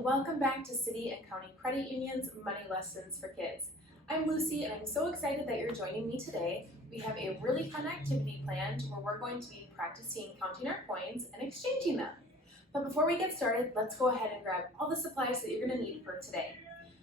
welcome back to City and County Credit Union's Money Lessons for Kids. I'm Lucy and I'm so excited that you're joining me today. We have a really fun activity planned where we're going to be practicing counting our coins and exchanging them. But before we get started, let's go ahead and grab all the supplies that you're going to need for today.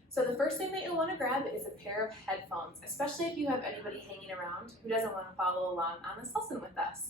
So the first thing that you'll want to grab is a pair of headphones, especially if you have anybody hanging around who doesn't want to follow along on this lesson with us.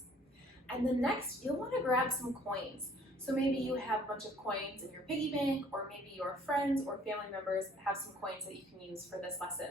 And then next, you'll want to grab some coins. So maybe you have a bunch of coins in your piggy bank, or maybe your friends or family members have some coins that you can use for this lesson.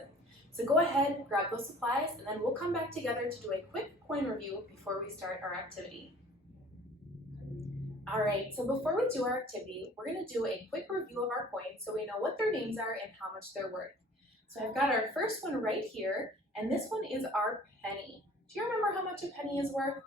So go ahead, grab those supplies, and then we'll come back together to do a quick coin review before we start our activity. All right, so before we do our activity, we're going to do a quick review of our coins so we know what their names are and how much they're worth. So I've got our first one right here, and this one is our penny. Do you remember how much a penny is worth?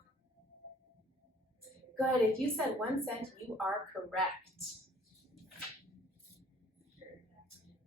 Good, if you said 1 cent, you are correct.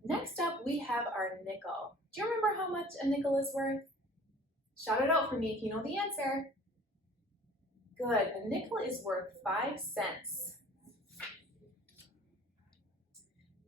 Next up, we have our nickel. Do you remember how much a nickel is worth? Shout it out for me if you know the answer. Good, a nickel is worth 5 cents.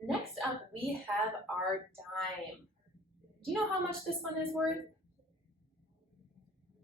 Next up, we have our dime. Do you know how much this one is worth?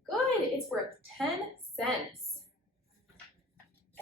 Good, it's worth 10 cents.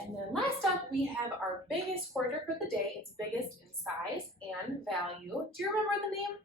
And then last up, we have our biggest quarter for the day. It's biggest in size and value. Do you remember the name?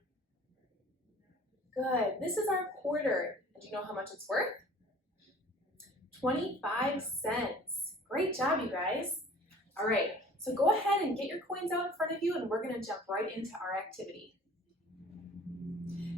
Good. This is our quarter. And do you know how much it's worth? 25 cents. Great job, you guys. All right, so go ahead and get your coins out in front of you, and we're going to jump right into our activity.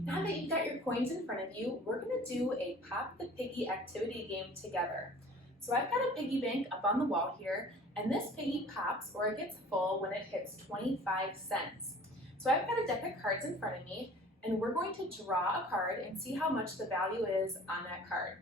Now that you've got your coins in front of you, we're going to do a Pop the Piggy activity game together. So I've got a piggy bank up on the wall here, and this piggy pops or it gets full when it hits 25 cents. So I've got a deck of cards in front of me, and we're going to draw a card and see how much the value is on that card.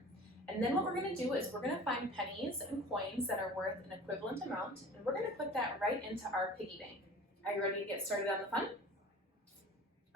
And then what we're going to do is we're going to find pennies and coins that are worth an equivalent amount, and we're going to put that right into our piggy bank. Are you ready to get started on the fun?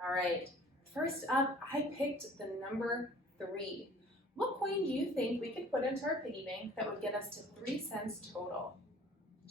All right, first up, I picked the number 3. What coin do you think we could put into our piggy bank that would get us to 3 cents total?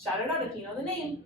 Shout it out if you know the name.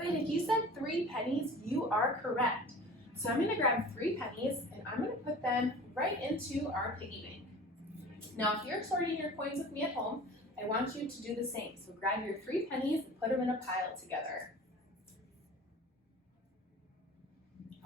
Good, if you said 3 pennies, you are correct. So I'm going to grab 3 pennies and I'm going to put them right into our piggy bank. Now if you're sorting your coins with me at home, I want you to do the same. So grab your 3 pennies and put them in a pile together.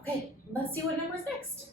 Okay, let's see what number's next.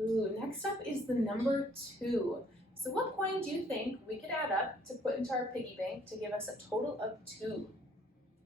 Ooh, next up is the number 2. So what coin do you think we could add up to put into our piggy bank to give us a total of 2?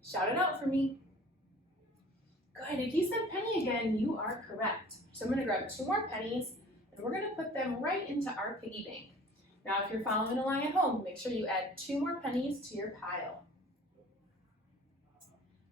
Shout it out for me. Good, if you said penny again, you are correct. So I'm going to grab 2 more pennies and we're going to put them right into our piggy bank. Now if you're following along at home, make sure you add 2 more pennies to your pile.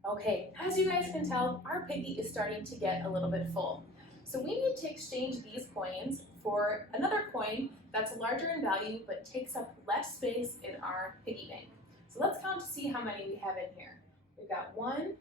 Okay, as you guys can tell, our piggy is starting to get a little bit full. So we need to exchange these coins for another coin that's larger in value but takes up less space in our piggy bank. So let's count to see how many we have in here. We've got 1,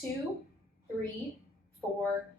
2, 3, 4,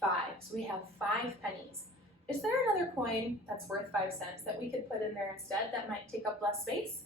5. So we have 5 pennies. Is there another coin that's worth 5 cents that we could put in there instead that might take up less space?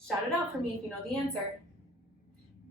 Shout it out for me if you know the answer.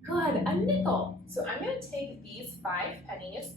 Good, a nickel. So I'm going to take these 5 pennies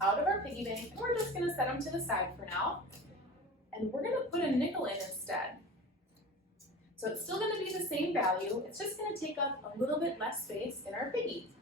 out of our piggy bank, and we're just going to set them to the side for now. And we're going to put a nickel in instead. So it's still going to be the same value, it's just going to take up a little bit less space in our piggy.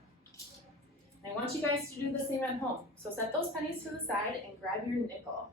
And I want you guys to do the same at home. So set those pennies to the side and grab your nickel.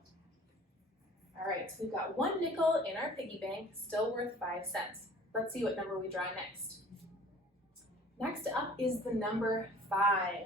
All right, so we've got 1 nickel in our piggy bank, still worth 5 cents. Let's see what number we draw next. Next up is the number 5.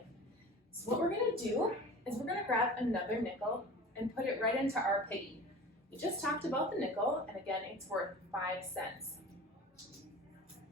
So what we're going to do is we're going to grab another nickel and put it right into our piggy. We just talked about the nickel, and again, it's worth 5 cents.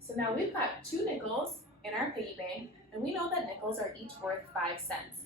So now we've got 2 nickels in our piggy bank, and we know that nickels are each worth 5 cents.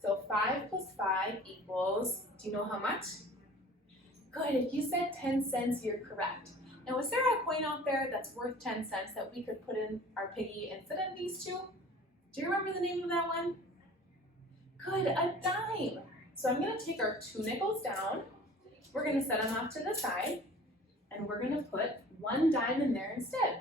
So 5 plus 5 equals, do you know how much? Good, if you said 10 cents, you're correct. Now, is there a coin out there that's worth 10 cents that we could put in our piggy instead of these 2? Do you remember the name of that one? Good, a dime. So I'm going to take our 2 nickels down, we're going to set them off to the side, and we're going to put 1 dime in there instead.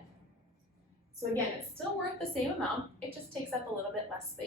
So again, it's still worth the same amount, it just takes up a little bit less space.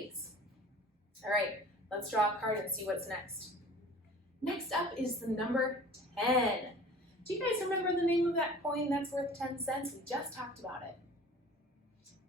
All right, let's draw a card and see what's next. Next up is the number 10. Do you guys remember the name of that coin that's worth 10 cents? We just talked about it.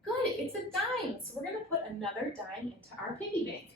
Good, it's a dime. So we're gonna put another dime into our piggy bank.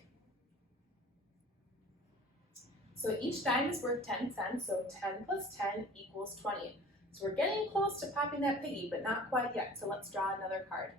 So each dime is worth 10 cents, so 10 plus 10 equals 20. So we're getting close to popping that piggy, but not quite yet, so let's draw another card.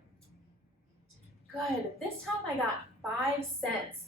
Good, this time I got 5 cents.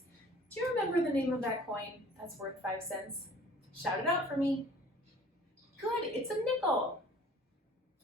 Do you remember the name of that coin that's worth 5 cents? Shout it out for me. Good, it's a nickel.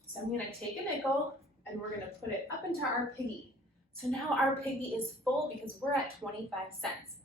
So I'm gonna take a nickel and we're gonna put it up into our piggy. So now our piggy is full because we're at 25 cents.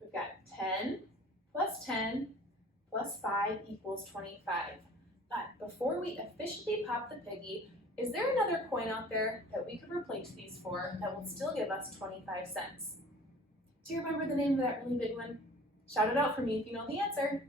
We've got 10 plus 10 plus 5 equals 25. But before we officially pop the piggy, is there another coin out there that we could replace these for that will still give us 25 cents? Do you remember the name of that really big one? Shout it out for me if you know the answer.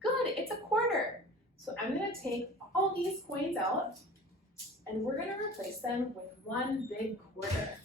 Good, it's a quarter. So I'm gonna take all these coins out and we're gonna replace them with one big quarter.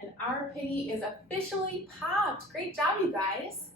And our piggy is officially popped. Great job, you guys.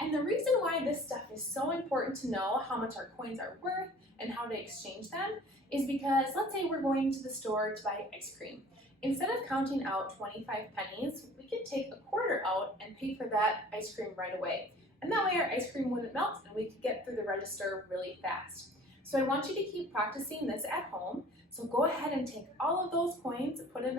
And the reason why this stuff is so important to know how much our coins are worth and how to exchange them is because let's say we're going to the store to buy ice cream. Instead of counting out 25 pennies, we could take a quarter out and pay for that ice cream right away. And that way our ice cream wouldn't melt and we could get through the register really fast. So I want you to keep practicing this at home. So go ahead and take all of those coins, put them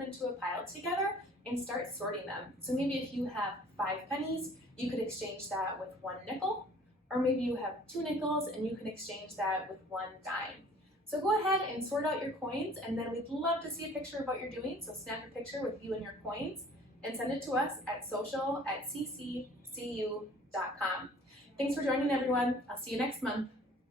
into a pile together and start sorting them. So maybe if you have 5 pennies, you could exchange that with 1 nickel, or maybe you have 2 nickels and you can exchange that with 1 dime. So go ahead and sort out your coins, and then we'd love to see a picture of what you're doing. So snap a picture with you and your coins and send it to us at social@cccu.com. Thanks for joining, everyone. I'll see you next month.